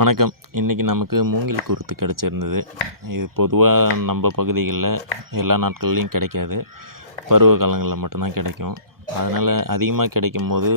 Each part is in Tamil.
வணக்கம். இன்றைக்கி நமக்கு மூங்கில் குருத்து கிடச்சிருந்தது. இது பொதுவாக நம்ம பகுதிகளில் எல்லா நாட்கள்லேயும் கிடைக்காது. பருவ காலங்களில் மட்டும்தான் கிடைக்கும். அதனால் அதிகமாக கிடைக்கும்போது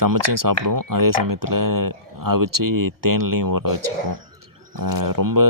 சமைச்சும் சாப்பிடுவோம். அதே சமயத்தில் அவிச்சு தேன்லேயும் ஊற வச்சுக்குவோம். ரொம்ப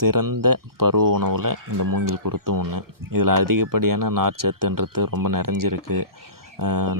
சிறந்த பருவ உணவில் இந்த மூங்கில் குருத்தும் ஒன்று. இதில் அதிகப்படியான நார்ச்சத்துன்றது ரொம்ப நிறைஞ்சிருக்கு.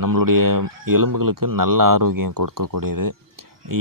நம்மளுடைய எலும்புகளுக்கு நல்ல ஆரோக்கியம் கொடுக்கக்கூடியது.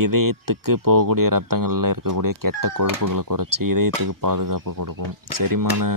இதயத்துக்கு போகக்கூடிய ரத்தங்களில் இருக்கக்கூடிய கெட்ட கொழுப்புகளை குறைச்சி இதயத்துக்கு பாதுகாப்பு கொடுக்கும். செரிமான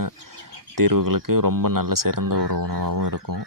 தீர்வுகளுக்கு ரொம்ப நல்ல சிறந்த ஒரு உணவாகவும் இருக்கும்.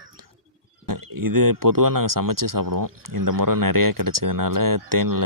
இது பொதுவாக நாங்கள் சமைச்சு சாப்பிடுவோம். இந்த முறை நிறைய கிடைச்சதுனால தேனில்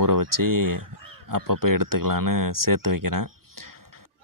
ஊற வச்சு அப்பப்போ எடுத்துக்கலான்னு சேர்த்து வைக்கிறேன்.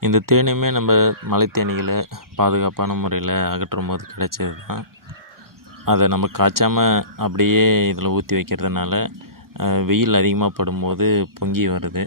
இந்த தேனையுமே நம்ம மலைத்தேனிகளை பாதுகாப்பான முறையில் அகற்றும் போது கிடைச்சது தான். அதை நம்ம காய்ச்சாமல் அப்படியே இதில் ஊற்றி வைக்கிறதுனால வெயில் அதிகமாக படும்போது பொங்கி வருது.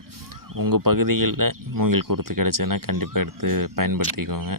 உங்கள் பகுதிகளில் மூங்கில் குருத்து கிடைச்சதுன்னா கண்டிப்பாக எடுத்து பயன்படுத்திக்கோங்க.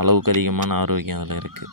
அளவுக்கு அதிகமான ஆரோக்கியம் அதில் இருக்குது.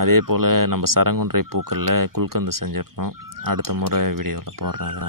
அதே போல் நம்ம சரங்குன்றை பூக்களில் குல்கந்து செஞ்சுருக்கோம். அடுத்த முறை வீடியோவில் போடுறேன்.